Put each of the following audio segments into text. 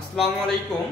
আসসালামু আলাইকুম।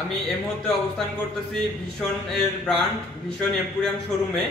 আমি এই মুহূর্তে অবস্থান করতেছি ভীষণ এর ব্র্যান্ড ভীষণ এম্পোরিয়াম শোরুমে।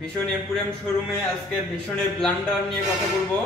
ভীষণ এম্পোরিয়াম শোরুমে আজকে ভীষণের ব্লেন্ডার নিয়ে কথা বলবো।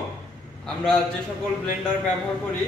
আমরা যে সকল ব্লেন্ডার ব্যবহার করি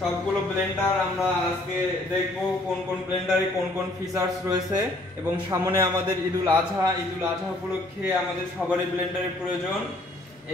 সবগুলো ব্লেন্ডার আমরা আজকে দেখব কোন কোন ব্লেন্ডারে কোন কোন ফিচার্স রয়েছে, এবং সামনে আমাদের ঈদুল আজহা উপলক্ষে আমাদের সবারই ব্লেন্ডারের প্রয়োজন।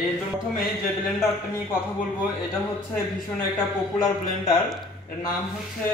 এর জন্য প্রথমে যে ব্লেন্ডারটা নিয়ে কথা বলবো এটা হচ্ছে ভীষণ একটা পপুলার ব্লেন্ডার। এর নাম হচ্ছে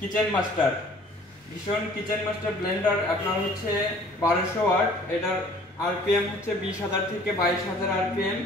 কিচেন মাস্টার। ভীষণ কিচেন মাস্টার ব্লেন্ডার আপনার হচ্ছে 1200 ওয়াট। এটার আরপিএম হচ্ছে 20,000 থেকে 22,000 আরপিএম।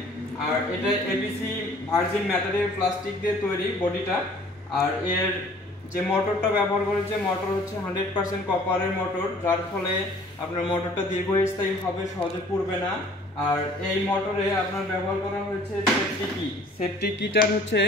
আর এটা এবিসি ভার্জিন ম্যাটেরিয়াল প্লাস্টিক দিয়ে তৈরি বডিটা। আর এর যে মোটরটা ব্যবহার করেছে মোটর হচ্ছে 100% কপারের মোটর, যার ফলে আপনার মোটরটা দীর্ঘস্থায়ী হবে, সহজে পুড়বে না। আর এই মোটরে আপনার ব্যবহার করা হয়েছে সেফটি কি। সেফটি কিটার হচ্ছে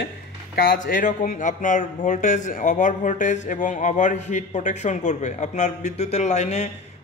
কাজ এরকম, আপনার ভোল্টেজ ওভার ভোল্টেজ এবং ওভার হিট প্রোটেকশন করবে। আপনার বিদ্যুতের লাইনে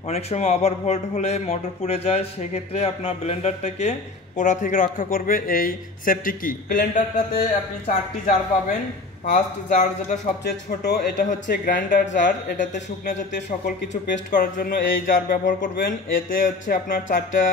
অনেক সময় ওভার ভোল্ট হলে মোটর পুড়ে যায়, সেক্ষেত্রে আপনার ব্লেন্ডারটাকে পোড়া থেকে রক্ষা করবে এই সেফটি কি। ব্লেন্ডারটাতে আপনি 4টি জার পাবেন। ফার্স্ট জার যেটা সবচেয়ে ছোট, এটা হচ্ছে গ্রাইন্ডার জার। এটাতে শুকনো জাতীয় সকল কিছু পেস্ট করার জন্য এই জার ব্যবহার করবেন। এতে হচ্ছে আপনার 4টা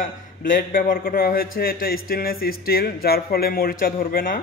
ব্লেড ব্যবহার করা হয়েছে। এটা স্টেনলেস স্টিল, যার ফলে মরিচা ধরবে না।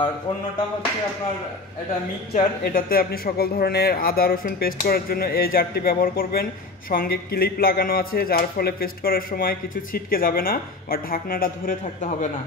আর অন্যটা হচ্ছে আপনার এটা মিক্সচার, এটাতে আপনি সকল ধরনের আদা রসুন পেস্ট করার জন্য এই জারটি ব্যবহার করবেন। সঙ্গে ক্লিপ লাগানো আছে, যার ফলে পেস্ট করার সময় কিছু ছিটকে যাবে না আর ঢাকনাটা ধরে থাকতে হবে না।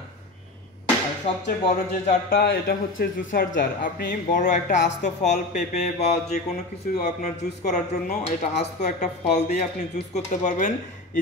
আর সবচেয়ে বড় যে জারটা এটা হচ্ছে জুসার জার। আপনি বড় একটা আস্ত ফল, পেঁপে বা যে কোনো কিছু আপনার জুস করার জন্য এটা আস্ত একটা ফল দিয়ে আপনি জুস করতে পারবেন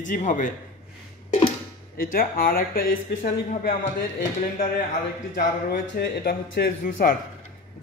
ইজিভাবে এটা। আর একটা স্পেশালি ভাবে আমাদের এই ব্লেন্ডারে আরেকটি জার রয়েছে, এটা হচ্ছে জুসার।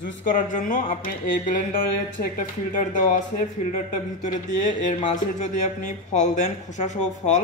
জুস করার জন্য আপনি এই ব্লেন্ডারে হচ্ছে একটা ফিল্টার দেওয়া আছে। ফিল্টারটা ভিতরে দিয়ে এর মাঝে যদি আপনি ফল দেন, খোসা সহ ফল,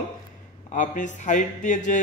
আপনি সাইড দিয়ে যে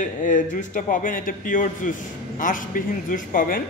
জুসটা পাবেন এটা পিওর জুস, আঁশবিহীন জুস পাবেন।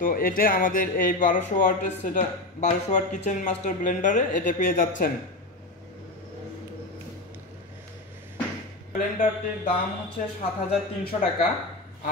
তো এটা আমাদের এই 1200 ওয়াটের সেটা 1200 ওয়াট কিচেন মাস্টার ব্লেন্ডারে এটা পেয়ে যাচ্ছেন। ব্লেন্ডারটির দাম হচ্ছে 7,300 টাকা।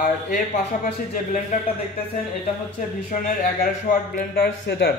আর এর পাশাপাশি যে ব্লেন্ডারটা দেখতেছেন এটা হচ্ছে ভীষণের 1100 ওয়াট ব্লেন্ডার সেটার।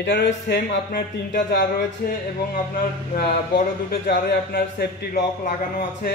এটারও সেম আপনার 3টা জার রয়েছে এবং আপনার বড় দুটো জারে আপনার সেফটি লক লাগানো আছে,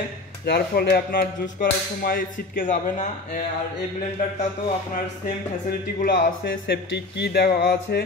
যার ফলে আপনার জুস করার সময় ছিটকে যাবে না। আর এই ব্লেন্ডারটা তো আপনার সেম ফ্যাসিলিটিগুলো আছে, সেফটি কি দেওয়া আছে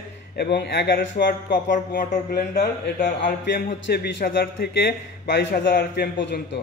এবং 1100 ওয়াট কপার মোটর ব্লেন্ডার। এটার আরপিএম হচ্ছে 20,000 থেকে 22,000 আরপিএম পর্যন্ত।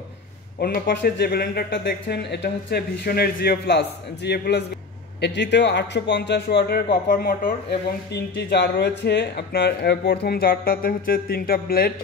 অন্য পাশে যে ব্লেন্ডারটা দেখছেন এটা হচ্ছে ভীষণের জিও প্লাস। এটিতেও 850 ওয়াটের কপার মোটর এবং 3টি জার রয়েছে। আপনার প্রথম জারটাতে হচ্ছে 3টা ব্লেড।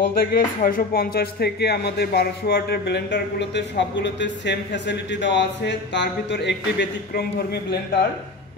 বলতে গেলে 650 থেকে আমাদের 1200 ওয়াটের ব্লেন্ডারগুলোতে সবগুলোতে সেম ফ্যাসিলিটি দেওয়া আছে। তার ভিতর একটি ব্যতিক্রম ধর্মী ব্লেন্ডার,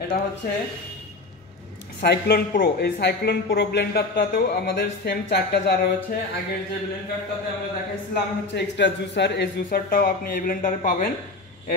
এটা হচ্ছে সাইক্লোন প্রো। এই সাইক্লোন প্রো ব্লেন্ডারটাতেও আমাদের সেম 4টা জার রয়েছে। আগের যে ব্লেন্ডারটাতে আমরা দেখাইছিলাম হচ্ছে এক্সট্রা জুসার, এই জুসারটাও আপনি এই ব্লেন্ডারে পাবেন।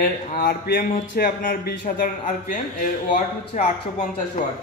এর আরপিএম হচ্ছে আপনার 20,000 আরপিএম, এর ওয়াট হচ্ছে 850 ওয়াট।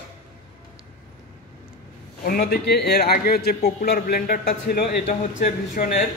অন্যদিকে এর আগেও যে পপুলার ব্লেন্ডারটা ছিল এটা হচ্ছে ভীষণের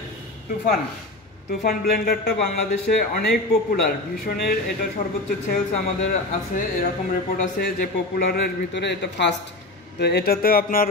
তুফান ব্লেন্ডারটা বাংলাদেশে অনেক পপুলার। ভীষণের এটা সর্বোচ্চ সেলস আমাদের আছে, এরকম রিপোর্ট আছে যে পপুলারের ভিতরে এটা ফার্স্ট। তো এটাতেও আপনার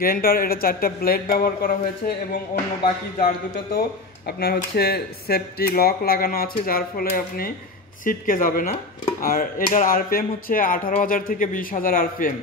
গ্রাইন্ডার, এটা 4টা ব্লেড ব্যবহার করা হয়েছে এবং অন্য বাকি জার দুটোতেও আপনার হচ্ছে সেফটি লক লাগানো আছে, যার ফলে আপনি ছিটকে যাবে না। আর এটার আরপিএম হচ্ছে 18,000 থেকে 20,000 আরপিএম।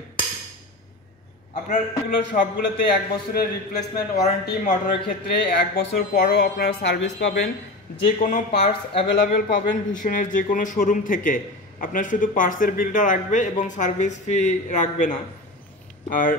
আপনার এগুলো সবগুলোতে 1 বছরের রিপ্লেসমেন্ট ওয়ারেন্টি। মোটরের ক্ষেত্রে 1 বছর পরও আপনারা সার্ভিস পাবেন। যে কোনো পার্টস অ্যাভেলেবেল পাবেন ভীষণের যে কোনো শোরুম থেকে। আপনার শুধু পার্টসের বিলটা রাখবে এবং সার্ভিস ফি রাখবে না। আর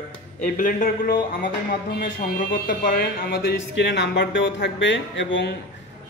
এই ব্লেন্ডারগুলো আমাদের মাধ্যমে সংগ্রহ করতে পারেন। আমাদের স্ক্রিনে নাম্বার দেওয়া থাকবে এবং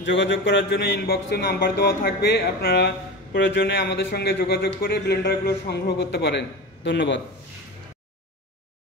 যোগাযোগ করার জন্য ইনবক্সে নাম্বার দেওয়া থাকবে। আপনারা প্রয়োজনে আমাদের সঙ্গে যোগাযোগ করে ব্লেন্ডারগুলো সংগ্রহ করতে পারেন। ধন্যবাদ।